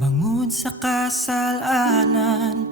Bangod sa kasalanan,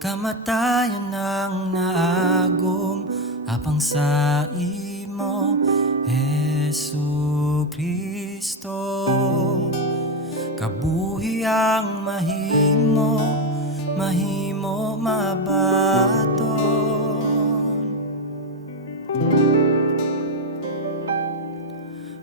kamatayan ang naagom apang sa imo, Jesucristo. Kabuhi ang mahimo mabaton.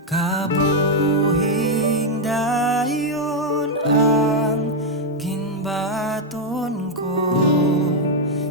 Kabuhing dayon ang ginbaton ko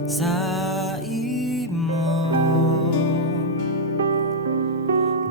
sa imo,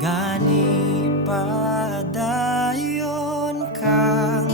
gani padayon kang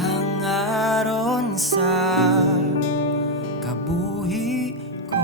hangaron sa kabuhi ko.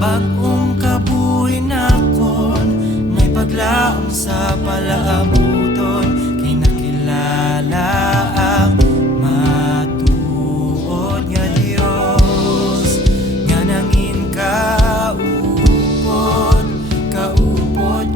Bagong kabuhi nakon, may paglaom sa palaabuton, kay nakilala ang matuod nga Dios, nga nangin kaupod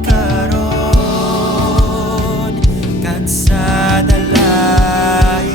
karon, kag sa dalayon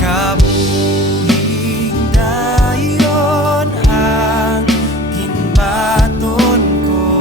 kabuhing dayon ang ginbaton ko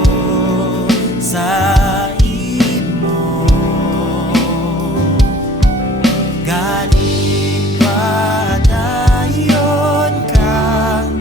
sa imo, gani padayon kang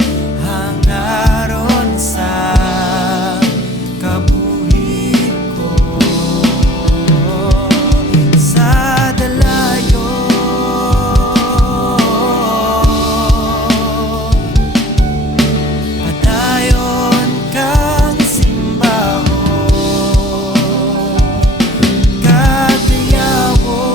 hangaron sa kabuhi ko.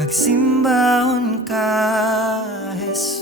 kag simbahon ka, Jesus.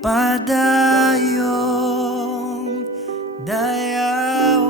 Padayong dayawon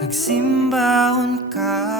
kag simbahon ka,